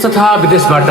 देश तथा विदेशबाट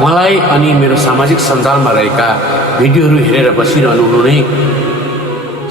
मलाई अनि मेरो सामाजिक सञ्जालमा रहेका भिडियोहरू हेरेर बसिरहनु हुने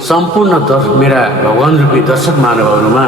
सम्पूर्ण मेरा भगवान रूपी दर्शक महानुभावहरूमा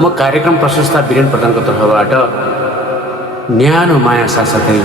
म कार्यक्रम प्रशंसा वीरेन प्रधानको तर्फबाट न्यानो माया साथसाथै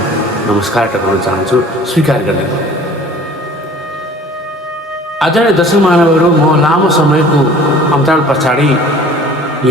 नमस्कार टक्राउन चाहन्छु। स्वीकार गर्दै आदरणीय दर्शक महानुभावहरू, म लामो समयको अन्तराल पछाडि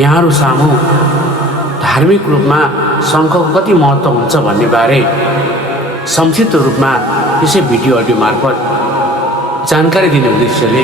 यहाँहरू सामु धार्मिक रूपमा शङ्खको कति महत्त्व हुन्छ भन्ने बारे संक्षिप्त रूपमा यसै भिडियो अडियो मार्फत जानकारी दिने उद्देश्यले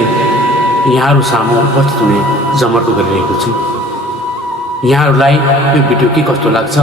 यहाँहरू सामु उपस्थित हुने जमर्को गरिरहेको छु। यहाँहरूलाई यो भिडियो के कस्तो लाग्छ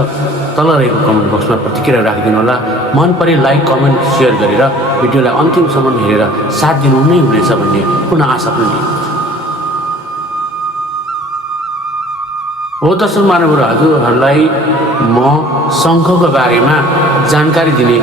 तल रहेको कमेन्ट बक्समा प्रतिक्रिया राखिदिनु होला। मन परे लाइक कमेन्ट सेयर गरेर भिडियोलाई अन्तिमसम्म हेरेर साथ दिनु नै हुनेछ भन्ने पुनः आशा पनि लिएको छु। हो दर्शक महानुभावहरू, हजुरहरूलाई म शङ्खको बारेमा जानकारी दिने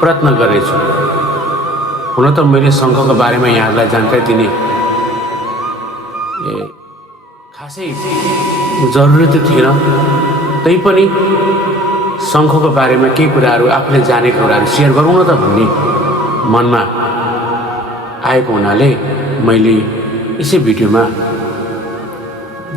प्रयत्न गर्दैछु। हुन त मैले शङ्खको बारेमा यहाँहरूलाई जानकारी दिने खासै जरुरी त थिएन, तैपनि शङ्खको बारेमा केही कुराहरू आफूले जानेको कुराहरू सेयर गरौँ न त भन्ने मनमा आएको हुनाले मैले यसै भिडियोमा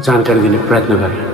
जानकारी दिने प्रयत्न गरेँ।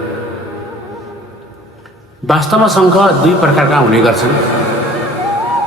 वास्तवमा शङ्ख दुई प्रकारका हुने गर्छन्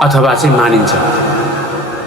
अथवा चाहिँ मानिन्छ।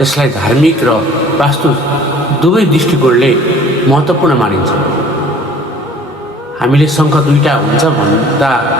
यसलाई धार्मिक र वास्तु दुवै दृष्टिकोणले महत्त्वपूर्ण मानिन्छ। हामीले शङ्ख दुईटा हुन्छ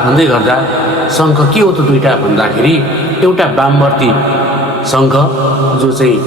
भन्दै गर्दा शङ्ख के हो त दुईटा भन्दाखेरि एउटा वामवर्ती शङ्ख जो चाहिँ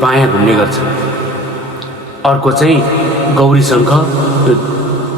बायाँ घुम्ने गर्छ, अर्को चाहिँ गौरी शङ्ख,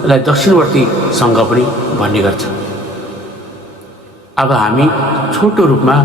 यसलाई दक्षिणवर्ती शङ्ख पनि भन्ने गर्छ। अब हामी छोटो रूपमा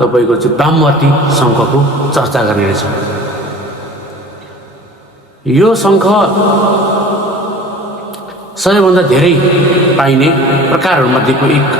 तपाईँको चाहिँ वामवर्ती शङ्खको चर्चा गर्ने रहेछौँ। यो शङ्ख सबैभन्दा धेरै पाइने प्रकारहरूमध्येको एक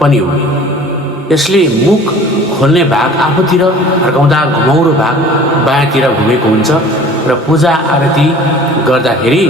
पनि हो। यसले मुख खोल्ने भाग आफूतिर फर्काउँदा घुमाउरो भाग बायाँतिर घुमेको हुन्छ र पूजा आरती गर्दाखेरि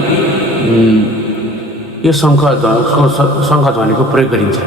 यो शङ्ख ध्वनिको प्रयोग गरिन्छ।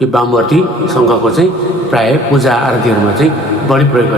यो वामवर्ती शङ्खको चाहिँ प्रायः पूजा आरतीहरूमा चाहिँ बढी प्रयोग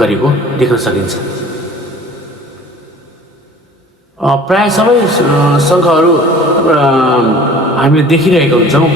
गरेको देख्न सकिन्छ। प्रायः सबै शङ्खहरू हामीले देखिरहेका हुन्छौँ,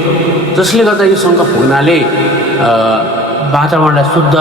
जसले गर्दा यो शङ्ख फुक्नाले वातावरणलाई शुद्ध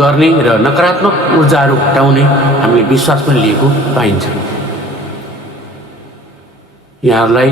गर्ने र नकारात्मक ऊर्जाहरू हटाउने हामीले विश्वास पनि लिएको पाइन्छ। यहाँहरूलाई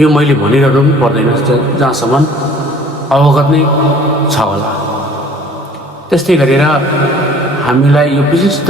यो मैले भनिरहनु पनि पर्दैन, जहाँसम्म अवगत नै छ होला। त्यस्तै गरेर हामीलाई यो विशिष्ट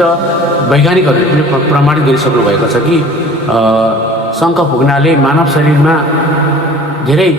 वैज्ञानिकहरूले पनि प्रमाणित गरिसक्नु भएको छ कि शङ्ख फुक्नाले मानव शरीरमा धेरै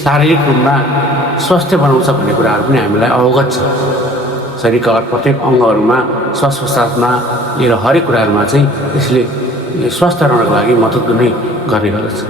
शारीरिक रूपमा स्वास्थ्य बनाउँछ भन्ने कुराहरू पनि हामीलाई अवगत छ। शरीरका प्रत्येक अङ्गहरूमा श्वास प्रश्वासमा लिएर हरेक कुराहरूमा चाहिँ यसले स्वास्थ्य रहनको लागि मद्दत नै गर्ने गर्दछ।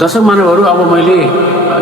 दर्शक मानवहरू, अब मैले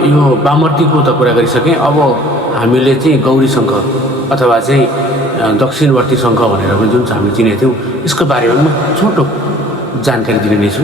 यो वामवर्तीको त कुरा गरिसकेँ। अब हामीले चाहिँ गौरी शङ्ख अथवा चाहिँ दक्षिणवर्ती शङ्ख भनेर पनि जुन हामीले चिनेको थियौँ, यसको बारेमा म छोटो जानकारी दिने नै छु।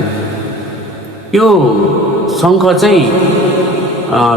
यो शङ्ख चाहिँ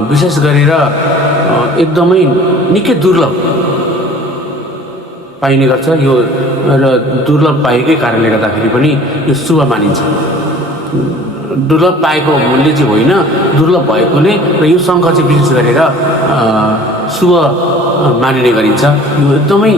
विशेष गरेर एकदमै निकै दुर्लभ पाइने गर्छ। यो र दुर्लभ पाएकै कारणले गर्दाखेरि पनि यो शुभ मानिन्छ। दुर्लभ पाएको मूल्य चाहिँ होइन, दुर्लभ भएकोले र यो शङ्ख चाहिँ विशेष गरेर शुभ मानिने गरिन्छ। यो एकदमै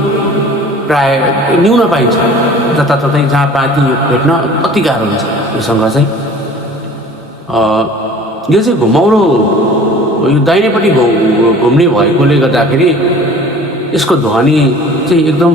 प्राय न्यून पाइन्छ, जताततै जहाँ पाती यो भेट्न अति गाह्रो हुन्छ। यो शङ्ख चाहिँ यो चाहिँ घुमाउरो, यो दाहिनेपट्टि घुम्ने भएकोले गर्दाखेरि यसको ध्वनि चाहिँ एकदम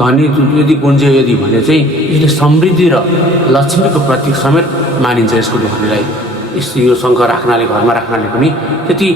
ध्वनि यदि गुन्जे यदि भने चाहिँ यसले समृद्धि र लक्ष्मीको प्रतीक समेत मानिन्छ। यसको ध्वनिलाई यो शङ्ख राख्नाले, घरमा राख्नाले पनि त्यति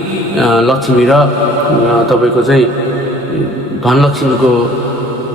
लक्ष्मी र तपाईँको चाहिँ धनलक्ष्मीको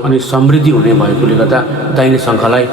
अनि समृद्धि हुने भएकोले गर्दा दाहिने शङ्खलाई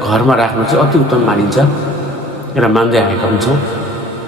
घरमा राख्नु चाहिँ अति उत्तम मानिन्छ र मान्दै आएका हुन्छौँ।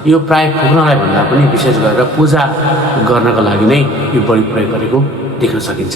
यो प्राय फुक्नलाई भन्दा पनि विशेष गरेर पूजा गर्नको लागि नै यो बढी प्रयोग गरेको देख्न सकिन्छ।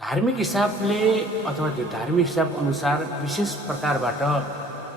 धार्मिक हिसाबले अथवा त्यो धार्मिक हिसाब अनुसार विशेष प्रकारबाट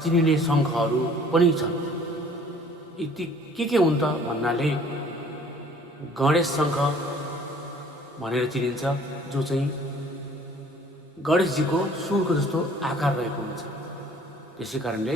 चिनिने शङ्खहरू पनि छन्। ती के हुन् त भन्नाले गणेश शङ्ख भनेर चिनिन्छ, जो चाहिँ गणेशजीको सुनको जस्तो आकार रहेको हुन्छ। त्यसै कारणले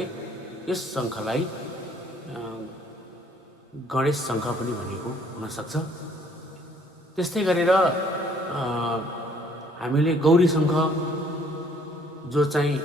यस शङ्खलाई गणेश शङ्ख पनि भनिएको हुनसक्छ। त्यस्तै गरेर हामीले गौरी शङ्ख, जो चाहिँ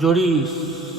जोडी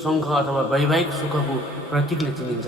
शङ्ख अथवा वैवाहिक सुखको प्रतीकले चिनिन्छ,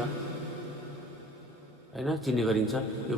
होइन, चिन्ने गरिन्छ। यो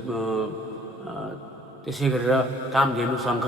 त्यसै गरेर कामधेनु शङ्ख,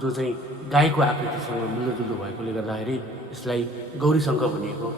जो चाहिँ गाईको आकृतिसँग मिल्दोजुल्दो भएकोले गर्दाखेरि यसलाई गौरी शङ्ख भनिएको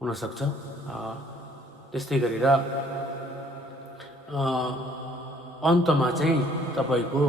हुनसक्छ। त्यस्तै गरेर अन्तमा चाहिँ तपाईँको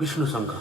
विष्णु शङ्ख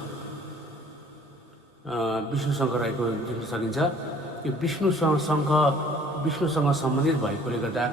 रहेको देख्न सकिन्छ। यो विष्णुसँग सम्बन्धित भएकोले गर्दा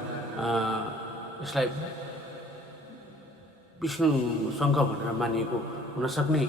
यसलाई विष्णु शङ्ख भनेर मानिएको हुनसक्ने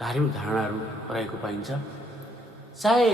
धार्मिक धारणाहरू रहेको पाइन्छ। चाहे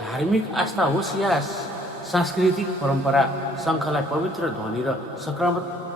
धार्मिक आस्था होस् या सांस्कृतिक परम्परा, शङ्खलाई पवित्र ध्वनि र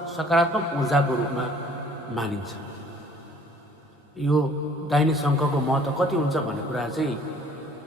सकारात्मक ऊर्जाको रूपमा मानिन्छ। यो दाहिने शङ्खको महत्त्व कति हुन्छ भन्ने कुरा चाहिँ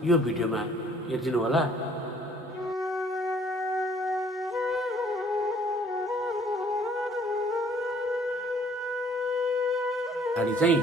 यो भिडियोमा हेरिदिनु होला। अगाडि चाहिँ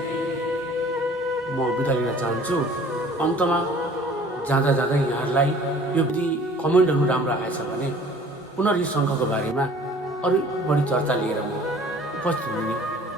म बिदा लिन चाहन्छु। अन्तमा जाँदा यहाँहरूलाई यो यदि कमेन्टहरू राम्रो आएछ भने पुनः यो शङ्खको बारेमा अरू बढी चर्चा लिएर म उपस्थित हुने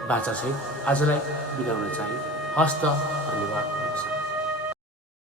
बाचासहित आजलाई बिदा हुन चाहे। हस्त।